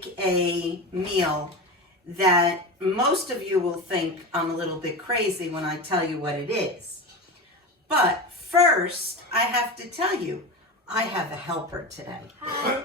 make a meal that most of you will think I'm a little bit crazy when I tell you what it is. But first, I have to tell you, I have a helper today. Hi.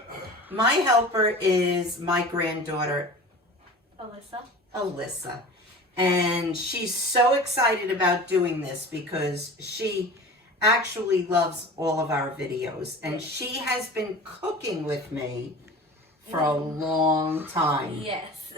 My helper is my granddaughter, Alyssa. And she's so excited about doing this because she actually loves all of our videos. And she has been cooking with me for a long time. Yes.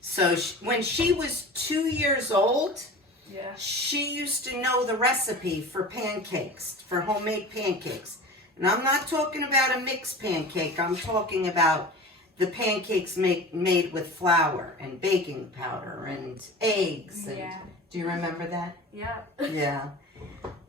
So when she was 2 years old, Yeah. she used to know the recipe for pancakes, for homemade pancakes. And I'm not talking about a mixed pancake. I'm talking about the pancakes made with flour and baking powder and eggs. And, Yeah. do you remember that? Yeah. Yeah.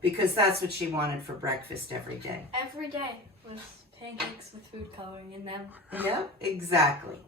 Because that's what she wanted for breakfast every day. Every day with pancakes with food coloring in them. Yeah, exactly.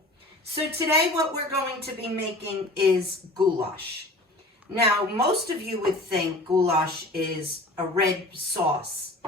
So today what we're going to be making is goulash. Now, most of you would think goulash is a red sauce.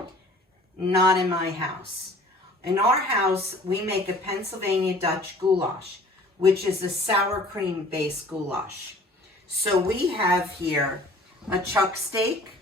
Not in my house. In our house, we make a Pennsylvania Dutch goulash, which is a sour cream based goulash. So we have here a chuck steak,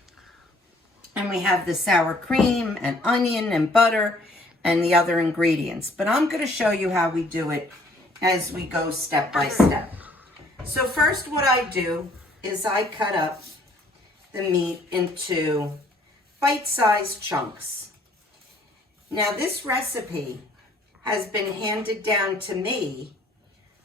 and we have the sour cream and onion and butter and the other ingredients. But I'm going to show you how we do it as we go step by step. So first what I do is I cut up the meat into bite-sized chunks. Now this recipe has been handed down to me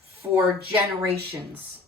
for generations.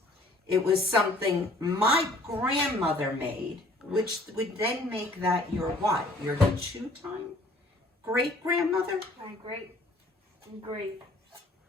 It was something my grandmother made, which would then make that your what? Your two-time great-grandmother? My great.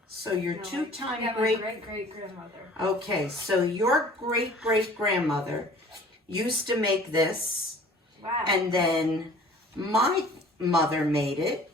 So your No, two-time yeah, great... my great-grandmother. Okay, so your great-great-grandmother used to make this, Wow. and then my mother made it,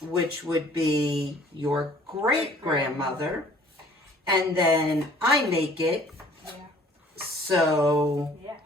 which would be your great-grandmother, and then I make it, Yeah. so, Yeah.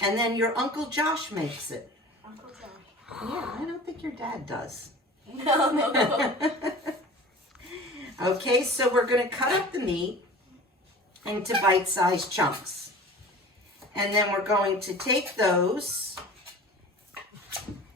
and then your Uncle Josh makes it. Uncle Josh. Yeah, I don't think your dad does. No. Okay, so we're going to cut up the meat into bite-sized chunks. And then we're going to take those,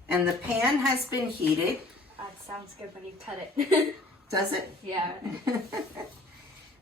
and the pan has been heated. That sounds good when you cut it. Does it? Yeah.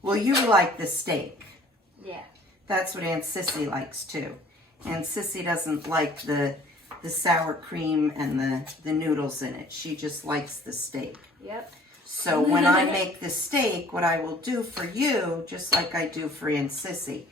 Well, you like the steak. Yeah. That's what Aunt Sissy likes too. Aunt Sissy doesn't like the sour cream and the noodles in it. She just likes the steak. Yep. So when I make the steak, what I will do for you, just like I do for Aunt Sissy,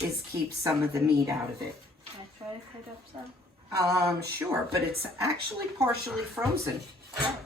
is keep some of the meat out of it. Can I try to cut up some? Sure, but it's actually partially frozen.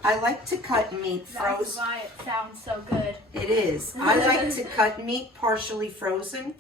I like to cut meat That's frozen. why it sounds so good. It is. I like to cut meat partially frozen,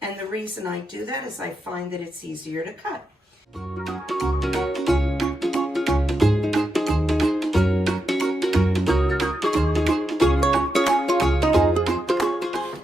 and the reason I do that is I find that it's easier to cut.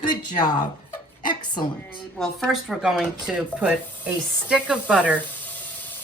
Good job. Excellent. Well, first we're going to put a stick of butter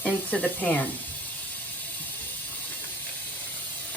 into the pan.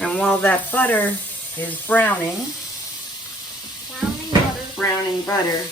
And while that butter is browning butter,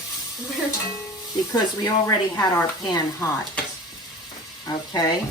because we already had our pan hot, okay?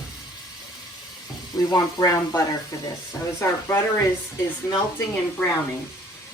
We want brown butter for this. So as our butter is melting and browning,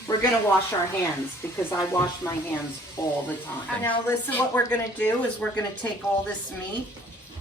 we're going to wash our hands because I wash my hands all the time. And now, listen, what we're going to do is we're going to take all this meat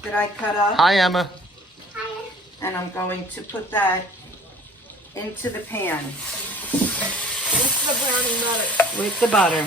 that I cut up. Hi, Emma. Hi. And I'm going to put that into the pan. With the browning butter. With the butter.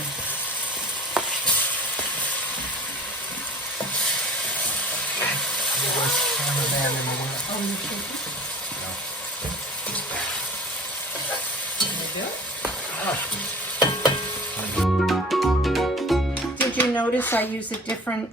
Did you notice I use a different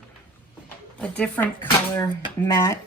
color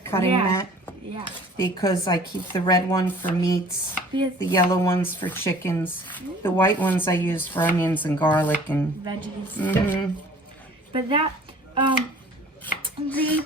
cutting mat? Yeah. Because I keep the red one for meats, Yes. the yellow ones for chickens, the white ones I use for onions and garlic and Veggies. But that, the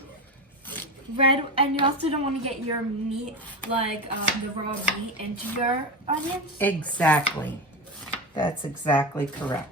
red, and you also don't want to get your meat, like the raw meat, into your onions. Exactly. That's exactly correct.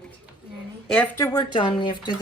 After we're done, after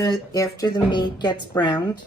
the meat gets browned,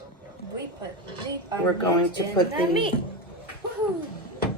We put the we're going to put the meat. Woohoo!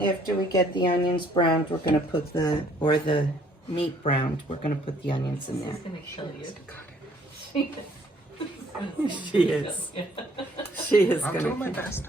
after we get the onions browned, we're going to put the meat browned. We're going to put the onions in there. She's gonna kill you. She is. She is I'm going doing to. my best.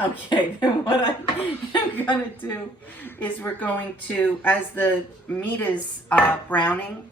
Okay, then what I'm gonna do is we're going to, as the meat is browning,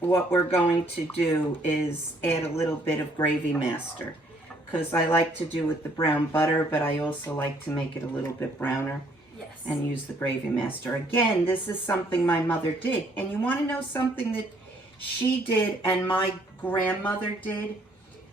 what we're going to do is add a little bit of Gravy Master. Because I like to do with the brown butter, but I also like to make it a little bit browner Yes. and use the Gravy Master. Again, this is something my mother did. And you want to know something that she did and my grandmother did?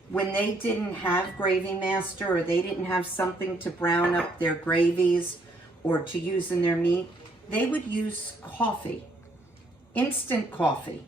When they didn't have Gravy Master or they didn't have something to brown up their gravies or to use in their meat, they would use coffee, instant coffee.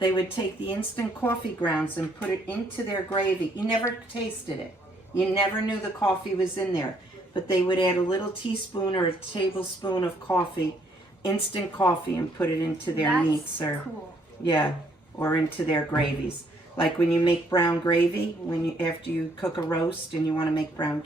They would take the instant coffee grounds and put it into their gravy. You never tasted it. You never knew the coffee was in there. But they would add a little teaspoon or a tablespoon of coffee, instant coffee, and put it into their meats or Cool. yeah, or into their gravies. Like when you make brown gravy, after you cook a roast and you want to make brown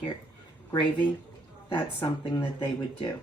gravy, that's something that they would do.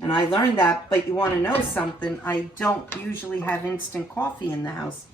And I learned that, but you want to know something, I don't usually have instant coffee in the house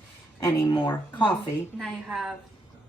anymore. Coffee. Now you have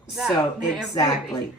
that. So Now you have exactly.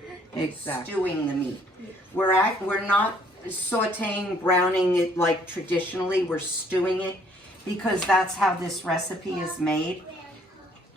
Stewing the meat. We're not sauteing, browning it like traditionally. We're stewing it because that's how this recipe is made.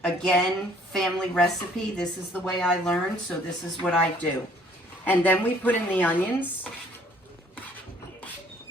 Again, family recipe. This is the way I learned, so this is what I do. And then we put in the onions.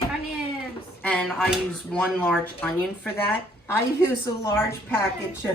Onions. And I use one large onion for that. I use a large package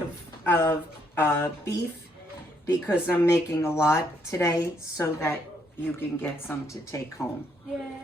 of beef because I'm making a lot today so that you can get some to take home. Yay.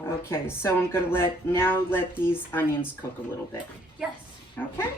Okay, so I'm going to let these onions cook a little bit. Yes. Okay?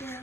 Yay.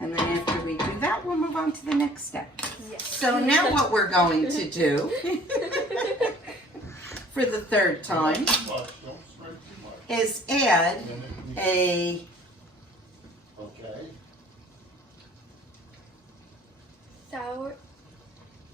And then after we do that, we'll move on to the next step. Yes. So now what we're going to do for the third time is add a Sour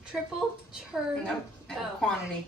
triple churn. nope, Oh. quantity.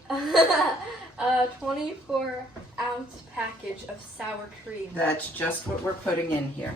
A 24-ounce package of sour cream. That's just what we're putting in here.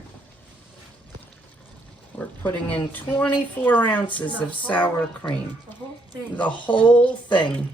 We're putting in 24 ounces of sour cream. The whole thing. The whole thing.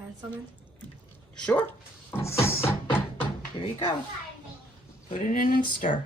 Add some in. Sure. Here you go. Put it in and stir.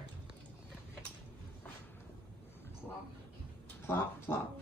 Plop, plop.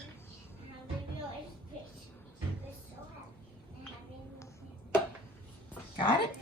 Got it?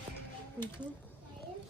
Mm-hmm.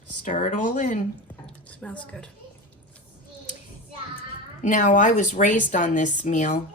Stir it all in. Smells good. Now, I was raised on this meal,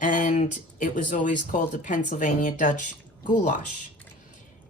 and it was always called a Pennsylvania Dutch goulash.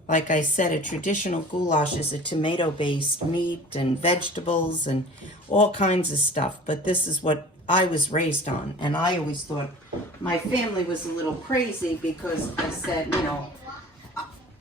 Like I said, a traditional goulash is a tomato-based meat and vegetables and all kinds of stuff, but this is what I was raised on, and I always thought my family was a little crazy because I said, you know,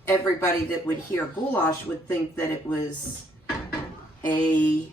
everybody that would hear goulash would think that it was a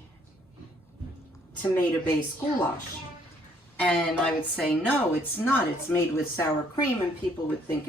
tomato-based goulash. And I would say, no, it's not. It's made with sour cream, and people would think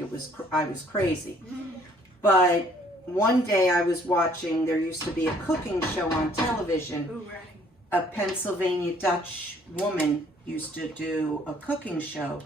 I was crazy. But one day I was watching, there used to be a cooking show on television. Ooh, right. A Pennsylvania Dutch woman used to do a cooking show,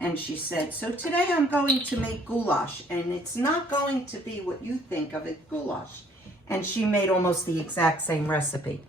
and she said, so today I'm going to make goulash, and it's not going to be what you think of a goulash. And she made almost the exact same recipe.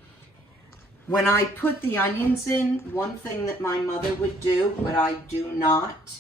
When I put the onions in, one thing that my mother would do, but I do not,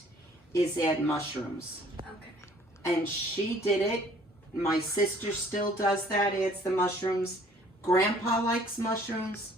is add mushrooms. Okay. And she did it. My sister still does that, adds the mushrooms. Grandpa likes mushrooms.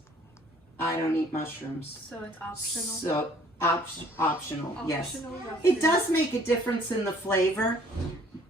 I don't eat mushrooms. So it's optional. So, optional, yes. Optional, It does make a difference in the flavor,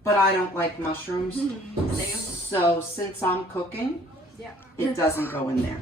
but I don't like mushrooms. Same. So, since I'm cooking, Yeah. it doesn't go in there.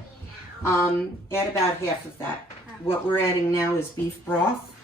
Add about half of that. What we're adding now is beef broth.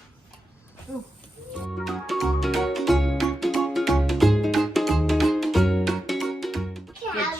Ooh.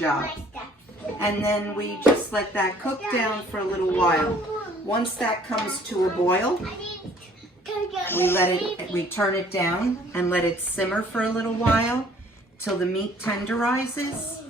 job. And then we just let that cook down for a little while. Once that comes to a boil, we turn it down and let it simmer for a little while till the meat tenderizes,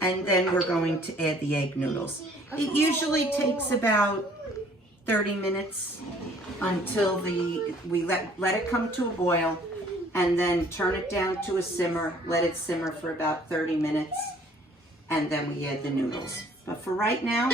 and then we're going to add the egg noodles. It usually takes about 30 minutes until we let it come to a boil, and then turn it down to a simmer, let it simmer for about 30 minutes, and then we add the noodles. But for right now,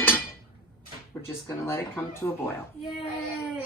we're just gonna let it come to a boil. Yay!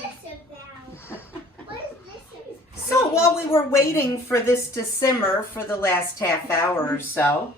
So while we were waiting for this to simmer for the last half hour or so,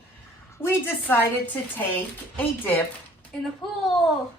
we decided to take a dip. In the pool!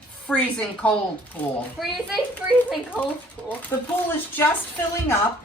Freezing cold pool. Freezing cold pool. The pool is just filling up.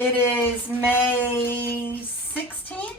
It is May 16th.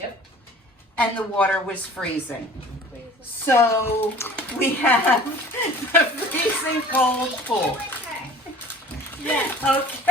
Yep. And the water was freezing. So we have the freezing cold pool. Yeah.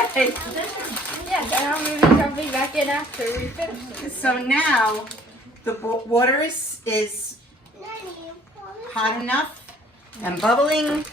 Okay. Yes, and I'm going to be jumping back in after we finish this. So now the water is hot enough and bubbling.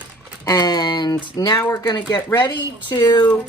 And now we're going to get ready to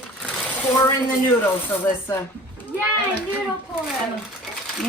pour in the noodles, Alyssa. Yay, noodle pouring.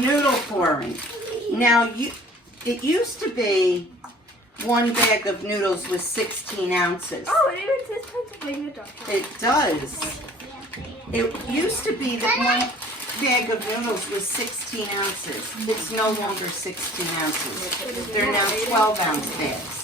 Noodle pouring. Now, it used to be one bag of noodles was 16 ounces. Oh, it even says Pennsylvania Dutch. It does. It used to be that one bag of noodles was 16 ounces. It's no longer 16 ounces. They're now 12-ounce bags.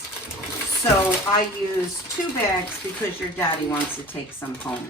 So I use 2 bags because your daddy wants to take some home.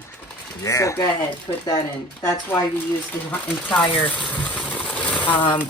Yeah. So go ahead, put that in. That's why we use the entire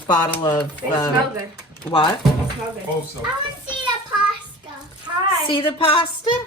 bottle of... They smell good. What? They smell good. Also, I want to see the pasta. Hi. See the pasta?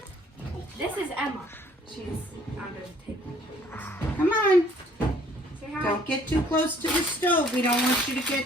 This is Emma. She's under the table. Come on. Say hi. Don't get too close to the stove. We don't want you to get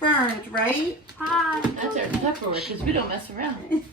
burned, right? Hi. That's our Tupperware because we don't mess around.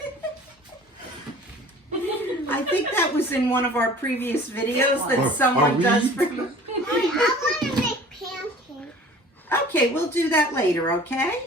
I think that was in one of our previous videos that Are someone we? does for... I want to make pancakes. Okay, we'll do that later, okay?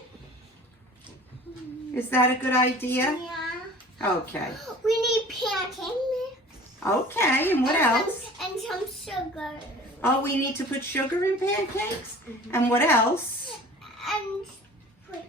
Is that a good idea? Yeah. Okay. We need pancake mix. Okay, and what else? And some sugar. Oh, we need to put sugar in pancakes? And what else? And put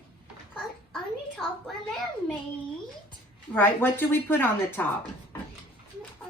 on the top when they're made. Right, what do we put on the top Uh,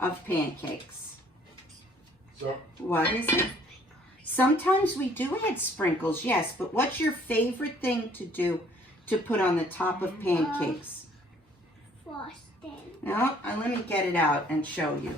of pancakes? so What is it? Sometimes we do add sprinkles, yes, but what's your favorite thing to do to put on the top of pancakes? frosting. No, let me get it out and show you.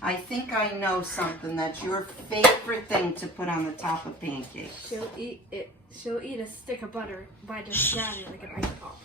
I think I know something that's your favorite thing to put on the top of pancakes. She'll eat it. She'll eat a stick of butter by just grabbing it like an ice pop.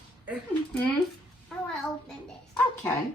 Hmm? I want to open this. Okay.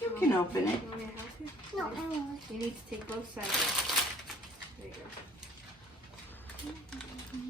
You can open it. You want me to help you? No, I want You need to take both sides. There you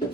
go.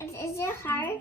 Is it hard?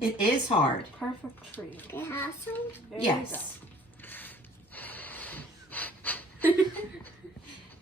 It is hard. Perfect treat. It has some? There Yes.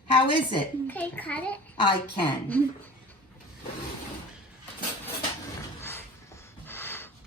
How is it? Okay, cut it. I can.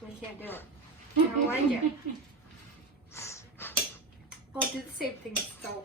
I can't do it. I don't like it. Well, do the same thing. It's so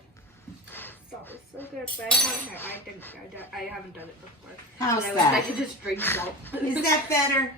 good. But I haven't done it before. How's And I wish I that? could just drink salt. Is that better?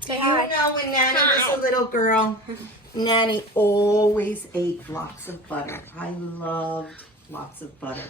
Say You hi. know when Nanny was a little girl, Nanny always ate lots of butter. I loved lots of butter.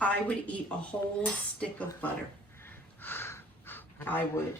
I would eat a whole stick of butter. I would.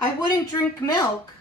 I wouldn't drink milk,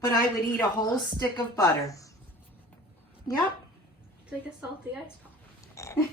but I would eat a whole stick of butter. Yep. It's like a salty ice pop.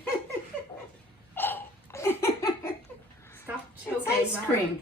Stop choking. It's ice Mom. cream.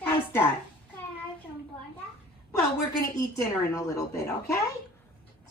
How's that? Can I have some butter? Well, we're going to eat dinner in a little bit, okay?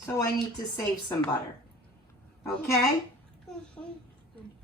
So I need to save some butter. Okay?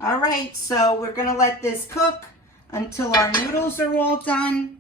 All right, so we're going to let this cook until our noodles are all done.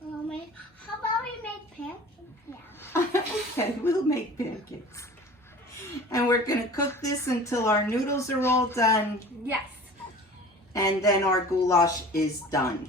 Mommy, how about we make pancakes now? Okay, we'll make pancakes. And we're gonna cook this until our noodles are all done, Yes. and then our goulash is done.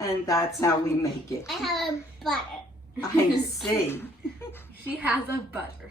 And that's how we make it. I have a butter. I see. She has a butter.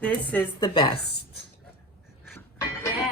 This is the best. Yeah.